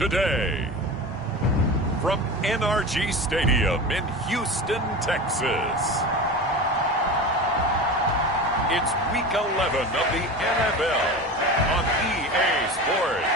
today. From NRG Stadium in Houston, Texas. It's Week 11 of the NFL on EA Sports.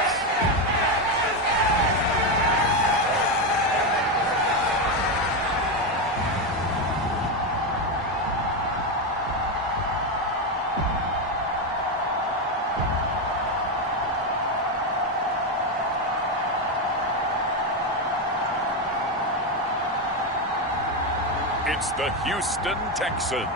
It's the Houston Texans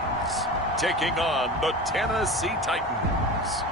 taking on the Tennessee Titans.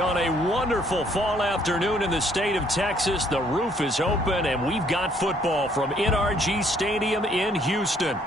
On a wonderful fall afternoon in the state of Texas, the roof is open and we've got football from NRG Stadium in Houston.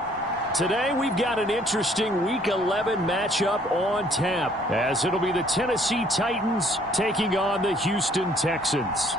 Today we've got an interesting Week 11 matchup on tap, as it'll be the Tennessee Titans taking on the Houston Texans.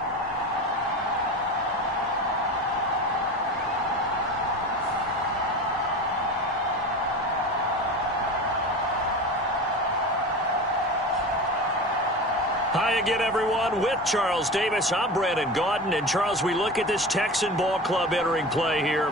Hi again, everyone. With Charles Davis, I'm Brandon Gaudin. And, Charles, we look at this Texan ball club entering play here.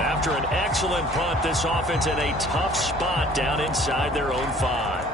After an excellent punt, this offense in a tough spot down inside their own 5.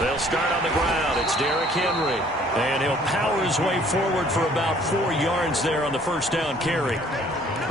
They'll start on the ground. It's Derrick Henry. And he'll power his way forward for about 4 yards there on the first down carry.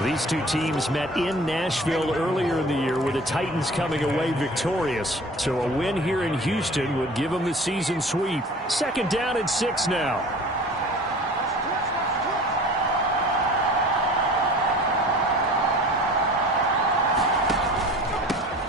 These two teams met in Nashville earlier in the year, with the Titans coming away victorious. So a win here in Houston would give them the season sweep. 2nd down and 6 now.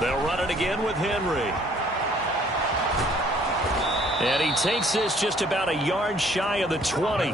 They'll run it again with Henry. And he takes this just about a yard shy of the 20.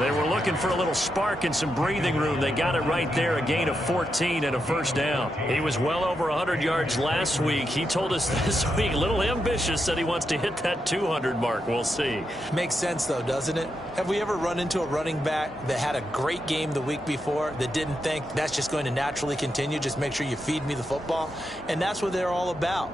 They were looking for a little spark and some breathing room. They got it right there, a gain of 14 and a first down. He was well over 100 yards last week. He told us this week, a little ambitious, said he wants to hit that 200 mark. We'll see. Makes sense, though, doesn't it? Have we ever run into a running back that had a great game the week before that didn't think that's just going to naturally continue? Just make sure you feed me the football. And that's what they're all about.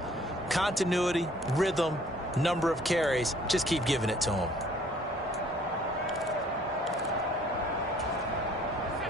Continuity, rhythm, number of carries. Just keep giving it to him.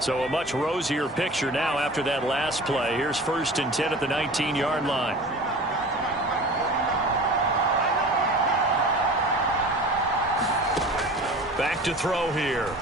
So a much rosier picture now after that last play. Here's 1st and 10 at the 19-yard line. Back to throw here.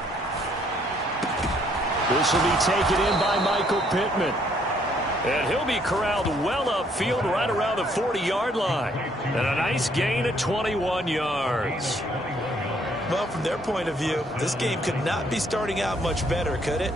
This will be taken in by Michael Pittman. And he'll be corralled well upfield right around the 40-yard line. And a nice gain of 21 yards. Well, from their point of view, this game could not be starting out much better, could it?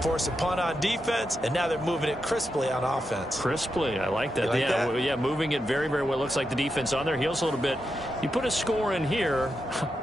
Force a punt on defense, and now they're moving it crisply on offense. Crisply, I like that. Like that? Yeah, moving it very, very well. Looks like the defense on their heels a little bit. You put a score in here,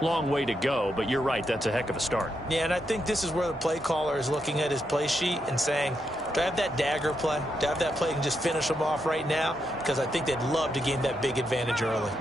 long way to go, but you're right, that's a heck of a start. Yeah, and I think this is where the play caller is looking at his play sheet and saying, do I have that dagger play? Do I have that play and just finish them off right now? Because I think they'd love to gain that big advantage early.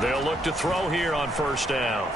They'll look to throw here on 1st down.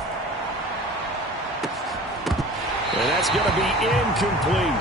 And that's going to be incomplete.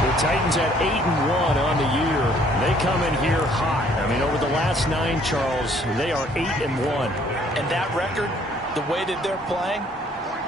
The Titans at 8-1 on the year. They come in here hot. I mean, over the last 9, Charles, they are 8-1. And that record, the way that they're playing,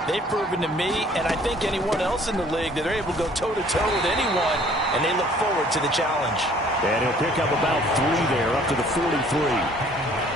they've proven to me, and I think anyone else in the league, that they're able to go toe-to-toe with anyone, and they look forward to the challenge. And he'll pick up about 3 there, up to the 43.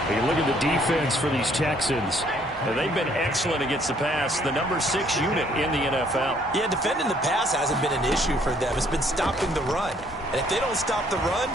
You look at the defense for these Texans. They've been excellent against the pass, the number 6 unit in the NFL. Yeah, defending the pass hasn't been an issue for them. It's been stopping the run. And if they don't stop the run,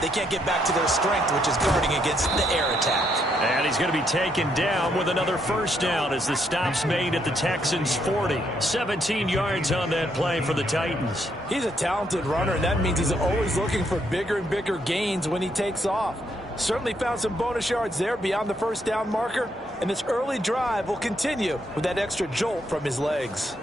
they can't get back to their strength, which is guarding against the air attack. And he's going to be taken down with another 1st down as the stop's made at the Texans' 40. 17 yards on that play for the Titans. He's a talented runner, and that means he's always looking for bigger and bigger gains when he takes off. Certainly found some bonus yards there beyond the 1st down marker, and this early drive will continue with that extra jolt from his legs.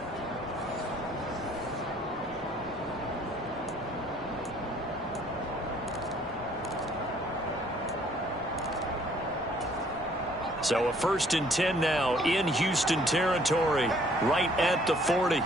So a 1st and 10 now in Houston territory, right at the 40.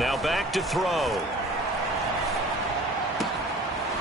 Now back to throw.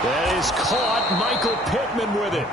That is caught. Michael Pittman with it.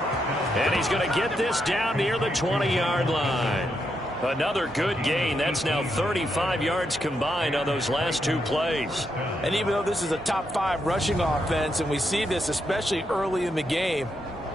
And he's going to get this down near the 20-yard line. Another good gain. That's now 35 yards combined on those last 2 plays. And even though this is a top 5 rushing offense, and we see this especially early in the game,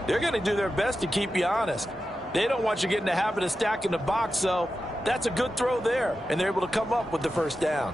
they're going to do their best to keep you honest. They don't want you getting the habit of stacking the box, so that's a good throw there, and they're able to come up with the 1st down.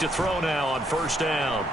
To throw now on 1st down.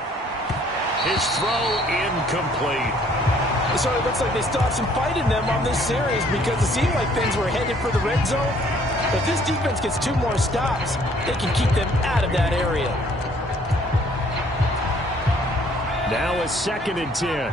His throw incomplete. So it looks like they still have some fight in them on this series because it seemed like things were headed for the red zone. But if this defense gets 2 more stops, they can keep them out of that area. Now a 2nd and 10.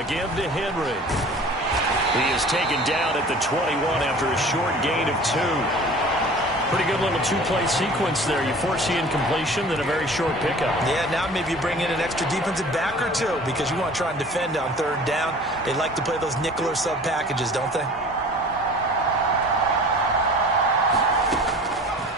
Again to Henry. He is taken down at the 21 after a short gain of 2. Pretty good little 2-play sequence there. You force the incompletion, then a very short pickup. Yeah, now maybe you bring in an extra defensive back or 2 because you want to try and defend on 3rd down. They like to play those nickel or sub packages, don't they?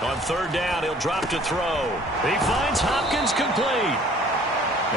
On 3rd down, he'll drop to throw. He finds Hopkins complete.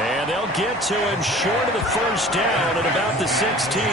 And they'll get to him short of the 1st down at about the 16.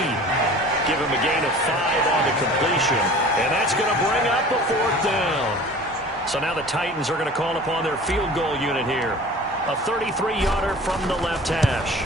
Give him a gain of 5 on the completion. And that's going to bring up a 4th down. So now the Titans are going to call upon their field goal unit here. A 33-yarder from the left hash.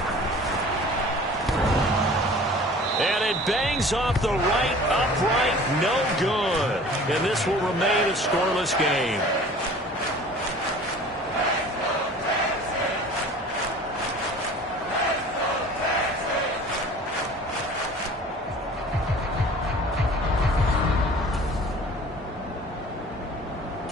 And it bangs off the right upright. No good. And this will remain a scoreless game.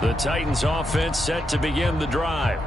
The Titans offense set to begin the drive.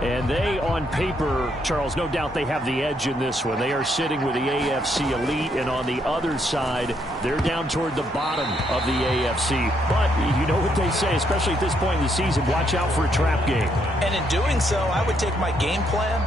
And they, on paper, Charles, no doubt they have the edge in this one. They are sitting with the AFC elite, and on the other side, they're down toward the bottom of the AFC. But you know what they say, especially at this point in the season, watch out for a trap game. And in doing so, I would take my game plan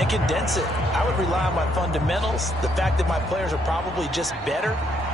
and condense it. I would rely on my fundamentals, the fact that my players are probably just better,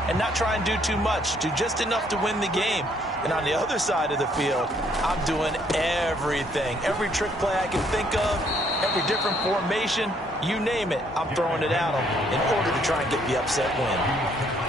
and not try and do too much, do just enough to win the game. And on the other side of the field, I'm doing everything. Every trick play I can think of, every different formation, you name it, I'm throwing it at them in order to try and get the upset win.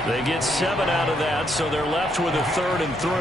They get 7 out of that, so they're left with a 3rd and 3.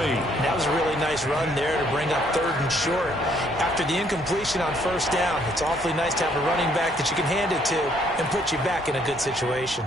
That was a really nice run there to bring up 3rd and short. After the incompletion on 1st down, it's awfully nice to have a running back that you can hand it to and put you back in a good situation.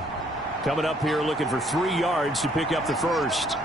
Coming up here looking for 3 yards to pick up the 1st.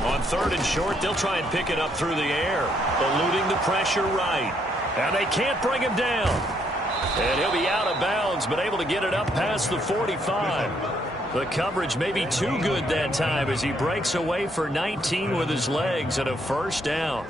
On 3rd and short, they'll try and pick it up through the air, eluding the pressure right. And they can't bring him down. And he'll be out of bounds, but able to get it up past the 45. The coverage may be too good that time as he breaks away for 19 with his legs and a 1st down.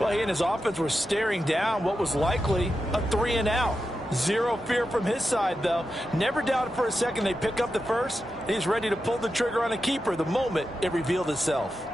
Well, he and his offense were staring down what was likely a 3 and out. Zero fear from his side, though. Never doubted for a second they pick up the 1st. He's ready to pull the trigger on a keeper the moment it revealed itself.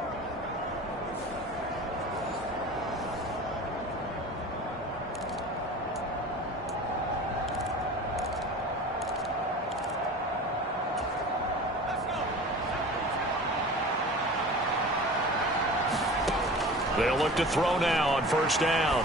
They'll look to throw now on 1st down.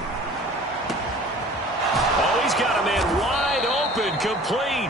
Oh, he's got a man wide open, complete.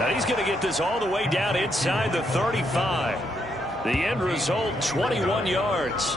And he's going to get this all the way down inside the 35. The end result, 21 yards.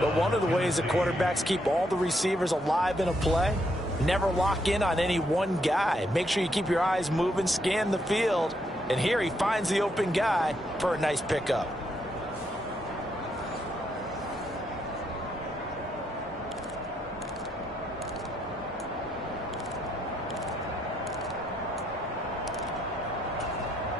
But one of the ways that quarterbacks keep all the receivers alive in a play, never lock in on any one guy. Make sure you keep your eyes moving, scan the field. And here he finds the open guy for a nice pickup.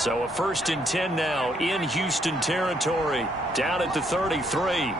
So a 1st and 10 now in Houston territory, down at the 33.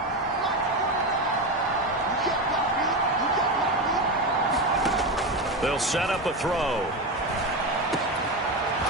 They'll set up a throw.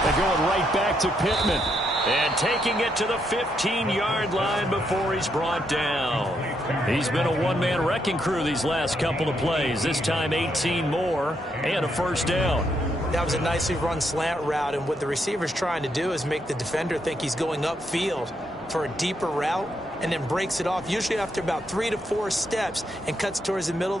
They're going right back to Pittman. And taking it to the 15-yard line before he's brought down. He's been a one-man wrecking crew these last couple of plays. This time 18 more and a 1st down. That was a nicely run slant route, and what the receiver's trying to do is make the defender think he's going upfield for a deeper route and then breaks it off, usually after about 3 to 4 steps, and cuts towards the middle of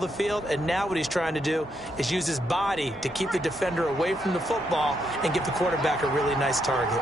the field. And now what he's trying to do is use his body to keep the defender away from the football and give the quarterback a really nice target.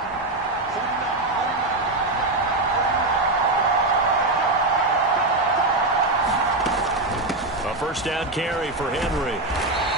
A 1st down carry for Henry.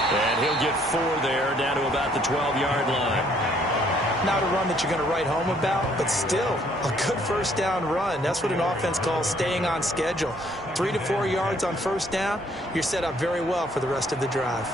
And he'll get 4 there, down to about the 12-yard line. Not a run that you're going to write home about, but still a good 1st down run. That's what an offense calls staying on schedule. 3 to 4 yards on 1st down, you're set up very well for the rest of the drive.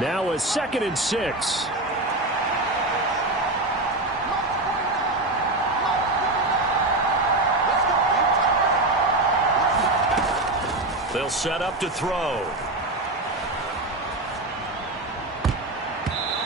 Now a 2nd and 6. They'll set up to throw.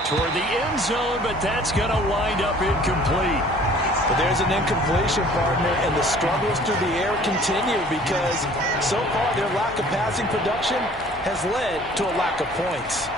Toward the end zone, but that's going to wind up incomplete. But there's an incompletion, partner, and the struggles through the air continue because so far their lack of passing production has led to a lack of points.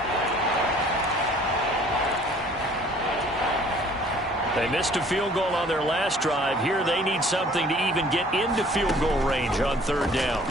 They missed a field goal on their last drive. Here they need something to even get into field goal range on 3rd down.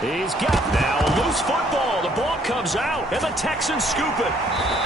He's got now a loose football. The ball comes out, and the Texans scoop it.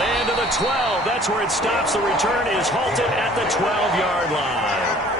And to the 12. That's where it stops. The return is halted at the 12-yard line.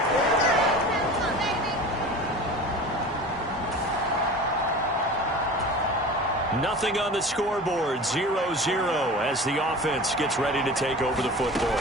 Nothing on the scoreboard. 0-0 as the offense gets ready to take over the football.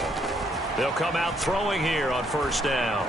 They'll come out throwing here on 1st down.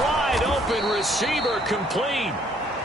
Wide open receiver complete.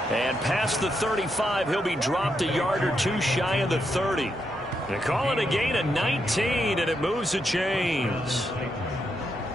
And past the 35, he'll be dropped a yard or 2 shy of the 30. They call it a gain of 19, and it moves the chains.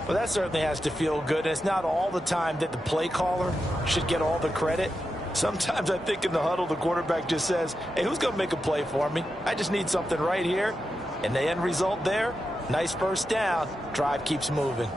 Well, that certainly has to feel good. It's not all the time that the play caller should get all the credit. Sometimes I think in the huddle, the quarterback just says, hey, who's going to make a play for me? I just need something right here. And the end result there, nice 1st down. Drive keeps moving.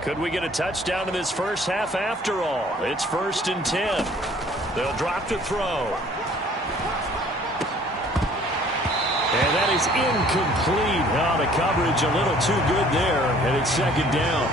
Could we get a touchdown in this first half after all? It's 1st and 10. They'll drop to throw. And that is incomplete. Oh, the coverage a little too good there, and it's 2nd down.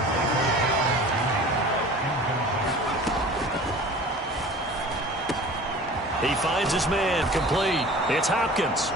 He finds his man, complete. It's Hopkins.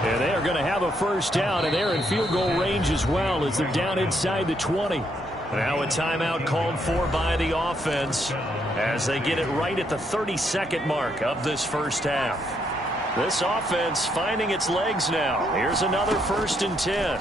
And they are going to have a 1st down, and they're in field goal range as well as they're down inside the 20. Now a timeout called for by the offense as they get it right at the 32nd mark of this first half. This offense finding its legs now. Here's another 1st and 10.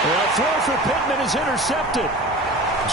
A throw for Pittman is intercepted.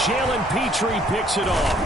Jalen Petrie picks it off.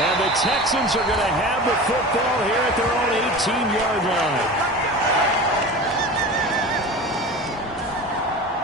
And the Texans are going to have the football here at their own 18-yard line.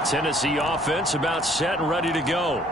Tennessee offense about set and ready to go.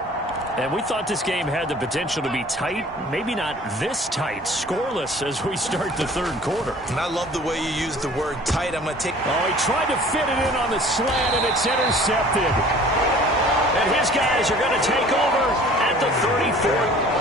And we thought this game had the potential to be tight. Maybe not this tight. Scoreless as we start the 3rd quarter. And I love the way you use the word tight. I'm going to take... Oh, he tried to fit it in on the slant, and it's intercepted. And his guys are going to take over at the 34th.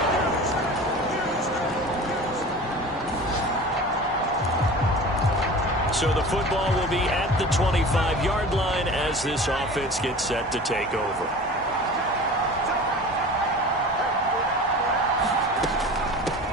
So the football will be at the 25-yard line as this offense gets set to take over.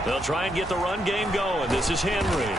They'll try and get the run game going. This is Henry.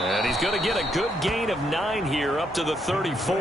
And he's going to get a good gain of 9 here up to the 34.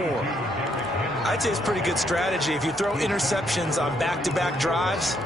I'd say it's pretty good strategy. If you throw interceptions on back-to-back drives,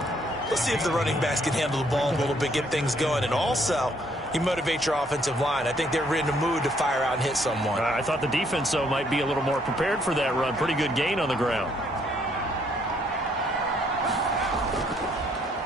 let's see if the running backs can handle the ball a little bit, get things going. And also, you motivate your offensive line. I think they're in the mood to fire out and hit someone. I thought the defense, though, might be a little more prepared for that run. Pretty good gain on the ground.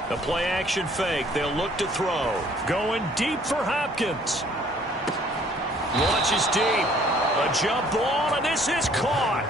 The play-action fake. They'll look to throw. Going deep for Hopkins. Launches deep. A jump ball, and this is caught.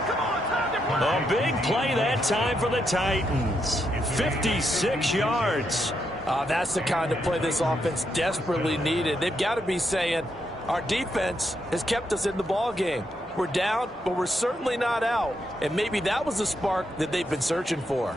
A big play that time for the Titans. 56 yards. That's the kind of play this offense desperately needed. They've got to be saying, our defense has kept us in the ball game. We're down, but we're certainly not out. And maybe that was the spark that they've been searching for.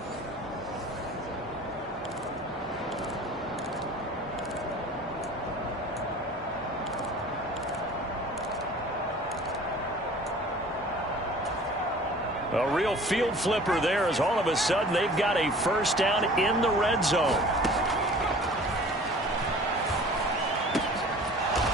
A real field flipper there as all of a sudden they've got a first down in the red zone.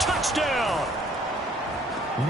Touchdown!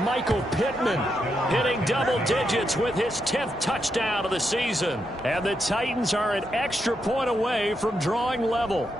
Michael Pittman hitting double digits with his 10th touchdown of the season. And the Titans are an extra point away from drawing level.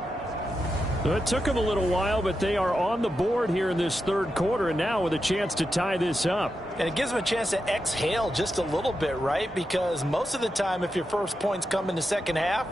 It took them a little while, but they are on the board here in this third quarter, and now with a chance to tie this up. And it gives them a chance to exhale just a little bit, right? Because most of the time, if your first points come in the second half,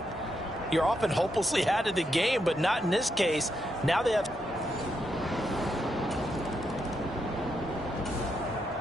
you're often hopelessly out of the game, but not in this case. Now they have...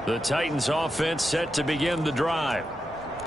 The Titans offense set to begin the drive.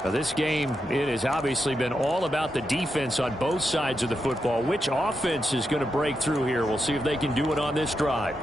Now this game, it has obviously been all about the defense on both sides of the football. Which offense is going to break through here? We'll see if they can do it on this drive.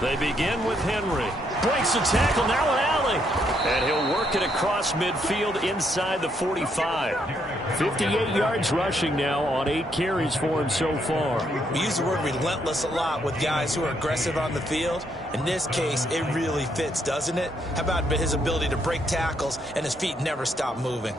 They begin with Henry. Breaks the tackle, now an alley. And he'll work it across midfield inside the 45. 58 yards rushing now on 8 carries for him so far. We use the word relentless a lot with guys who are aggressive on the field. In this case, it really fits, doesn't it? How about his ability to break tackles and his feet never stop moving?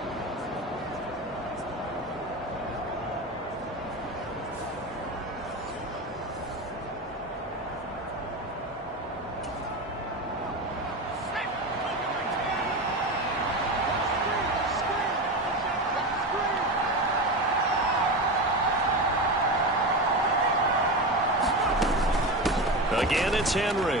Again, it's Henry.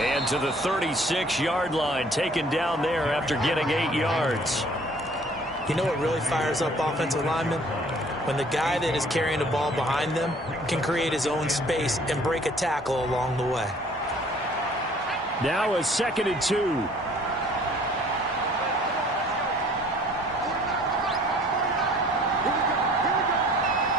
And to the 36-yard line, taken down there after getting 8 yards. You know what really fires up offensive linemen? When the guy that is carrying the ball behind them can create his own space and break a tackle along the way. Now a 2nd and 2.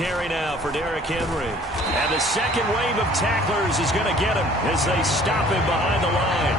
Carry now for Derrick Henry. And the second wave of tacklers is going to get him as they stop him behind the line.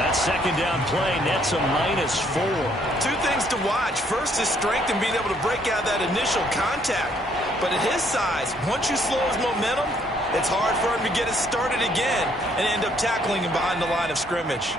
That second down play nets a -4. Two things to watch. First is strength and being able to break out that initial contact. But at his size, once you slow his momentum, it's hard for him to get it started again and end up tackling him behind the line of scrimmage.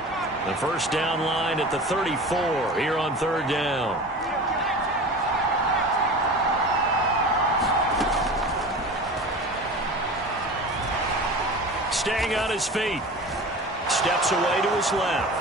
The first down line at the 34 here on 3rd down. Staying on his feet. Steps away to his left.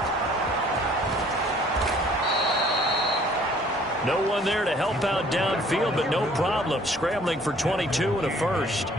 No one there to help out downfield, but no problem. Scrambling for 22 and a first.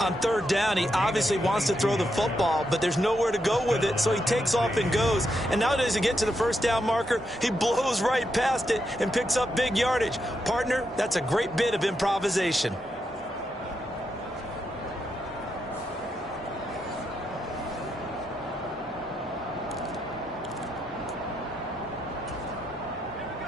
On 3rd down, he obviously wants to throw the football, but there's nowhere to go with it, so he takes off and goes. And nowadays, to get to the first down marker, he blows right past it and picks up big yardage. Partner, that's a great bit of improvisation.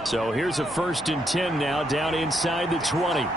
So here's a 1st and 10 now down inside the 20.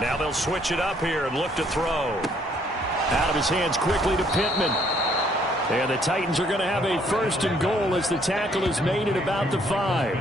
Now they'll switch it up here and look to throw. Out of his hands quickly to Pittman. And the Titans are going to have a 1st and goal as the tackle is made at about the 5.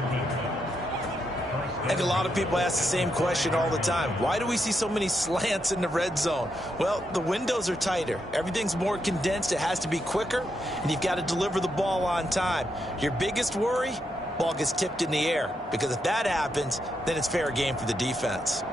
I think a lot of people ask the same question all the time. Why do we see so many slants in the red zone? Well, the windows are tighter. Everything's more condensed. It has to be quicker, and you've got to deliver the ball on time. Your biggest worry? Ball gets tipped in the air, because if that happens, then it's fair game for the defense.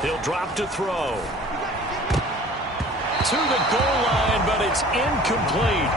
He'll drop to throw. To the goal line, but it's incomplete.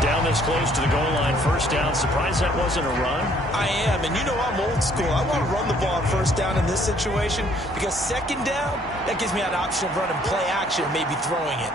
Down this close to the goal line, first down. Surprised that wasn't a run? I am, and you know I'm old school. I want to run the ball on first down in this situation, because second down, that gives me an option of running play action, maybe throwing it.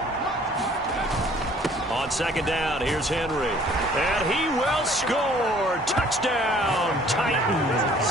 On second down, here's Henry. And he will score. Touchdown, Titans.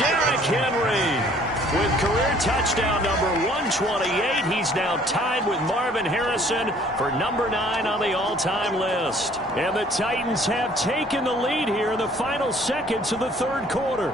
Derrick Henry with career touchdown number 128. He's now tied with Marvin Harrison for number 9 on the all-time list. And the Titans have taken the lead here in the final seconds of the third quarter.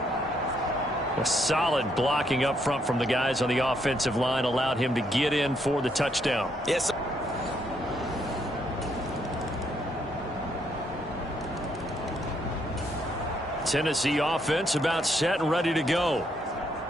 A solid blocking up front from the guys on the offensive line allowed him to get in for the touchdown. Yes. Tennessee offense about set and ready to go.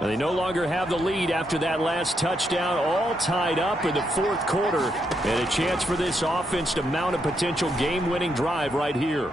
And they no longer have the lead after that last touchdown, all tied up in the fourth quarter. And a chance for this offense to mount a potential game-winning drive right here. And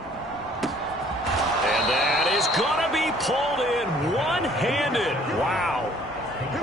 that is going to be pulled in one-handed. Wow.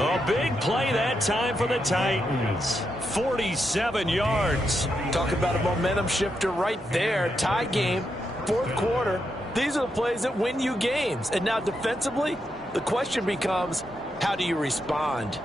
A big play that time for the Titans. 47 yards. Talk about a momentum shifter right there. Tie game, fourth quarter. These are the plays that win you games. And now defensively, the question becomes, how do you respond?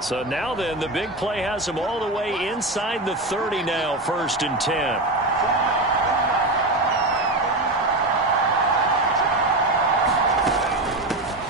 So now then, the big play has him all the way inside the 30 now, 1st and 10.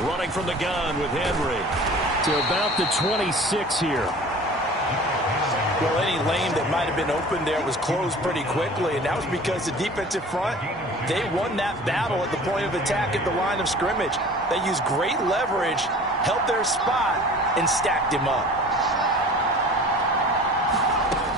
Running from the gun with Henry to about the 26 here. Well, any lane that might have been open there was closed pretty quickly, and that was because the defensive front, they won that battle at the point of attack at the line of scrimmage. They used great leverage, held their spot, and stacked him up.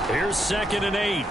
Here's 2nd and 8.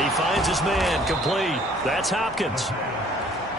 He finds his man, complete. That's Hopkins.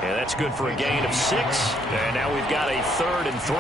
And that's good for a gain of 6. And now we've got a 3rd and 3.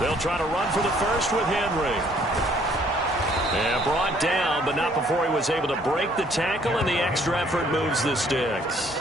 They'll try to run for the first with Henry. And brought down, but not before he was able to break the tackle, and the extra effort moves the sticks.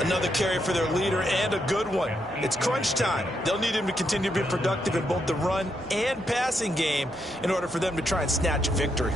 Another carry for their leader, and a good one. It's crunch time. They'll need him to continue to be productive in both the run and passing game in order for them to try and snatch a victory.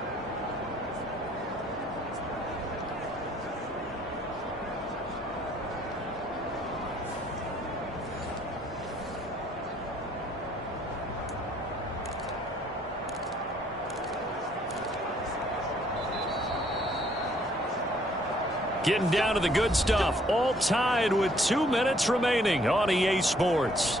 Getting down to the good stuff, all tied with 2 minutes remaining on EA Sports.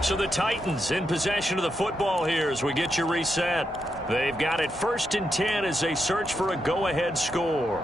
So the Titans in possession of the football here as we get you reset. They've got it 1st and 10 as they search for a go-ahead score.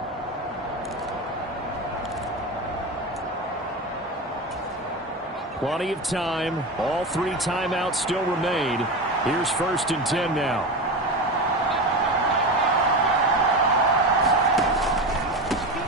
Plenty of time. All 3 timeouts still remain. Here's 1st and 10 now.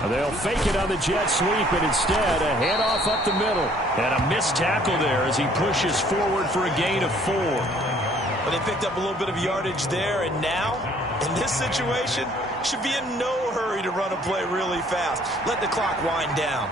They'll fake it on the jet sweep, and instead a handoff up the middle. And a missed tackle there as he pushes forward for a gain of 4. But they picked up a little bit of yardage there, and now, in this situation, should be in no hurry to run a play really fast. Let the clock wind down.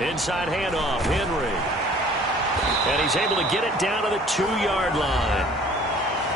Inside handoff, Henry. And he's able to get it down to the 2-yard line.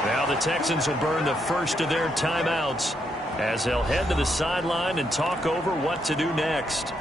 Now the Texans will burn the first of their timeouts as they'll head to the sideline and talk over what to do next.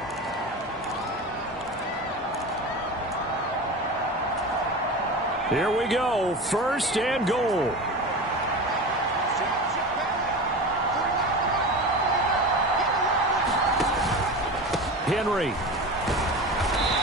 Here we go, 1st and goal. Henry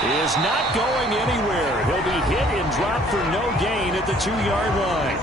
is not going anywhere. He'll be hit and dropped for no gain at the 2-yard line.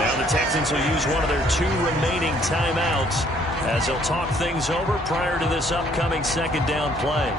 Now the Texans will use one of their 2 remaining timeouts as they'll talk things over prior to this upcoming 2nd down play.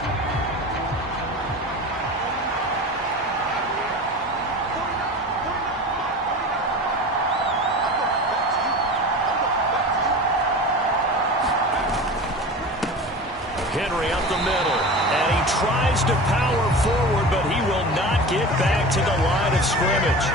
Henry up the middle, and he tries to power forward, but he will not get back to the line of scrimmage.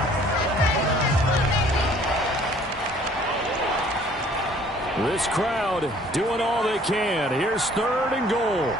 This crowd doing all they can. Here's 3rd and goal.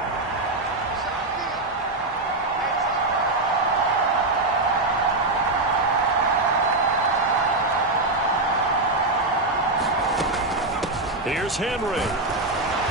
Here's Henry.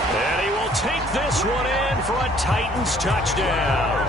And he will take this one in for a Titans touchdown.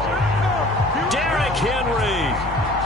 Derrick Henry,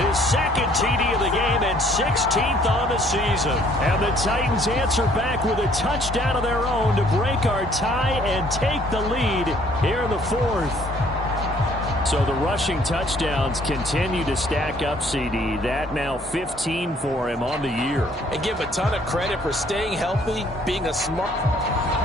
his 2nd TD of the game and 16th on the season. And the Titans answer back with a touchdown of their own to break our tie and take the lead here in the 4th. So the rushing touchdowns continue to stack up, CD. That now 15 for him on the year. And give him a ton of credit for staying healthy, being a smart...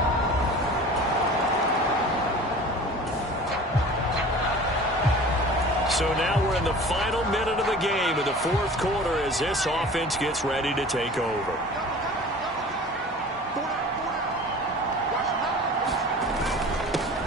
So now we're in the final minute of the game in the 4th quarter as this offense gets ready to take over.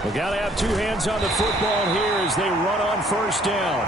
We've got to have 2 hands on the football here as they run on 1st down.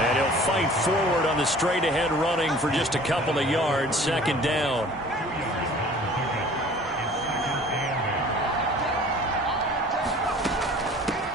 And he'll fight forward on the straight-ahead running for just a couple of yards, 2nd down.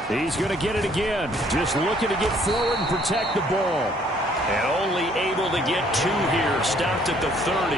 He's going to get it again. Just looking to get forward and protect the ball. And only able to get 2 here. Stopped at the 30.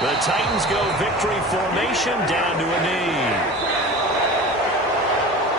The Titans go victory formation down to a knee.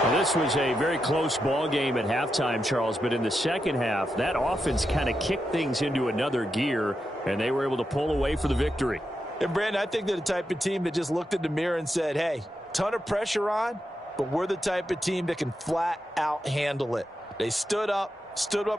Well, this was a very close ball game at halftime, Charles, but in the 2nd half, that offense kind of kicked things into another gear, and they were able to pull away for the victory. And, Brandon, I think they're the type of team that just looked in the mirror and said, hey, ton of pressure on, but we're the type of team that can flat out handle it. They stood up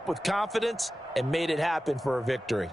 with confidence, and made it happen for a victory.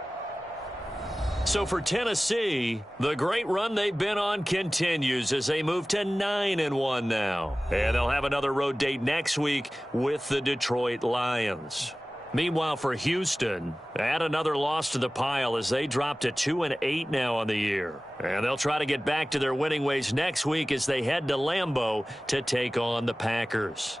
So for Tennessee, the great run they've been on continues as they move to 9-1 now. And they'll have another road date next week with the Detroit Lions. Meanwhile, for Houston, add another loss to the pile as they drop to 2-8 now on the year. And they'll try to get back to their winning ways next week as they head to Lambeau to take on the Packers.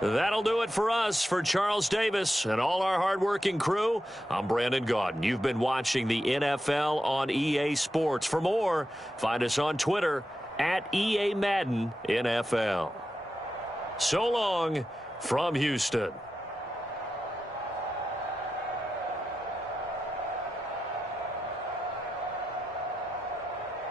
That'll do it for us. For Charles Davis and all our hardworking crew, I'm Brandon Gaudin. You've been watching the NFL on EA Sports. For more, find us on Twitter at EA Madden NFL. So long from Houston.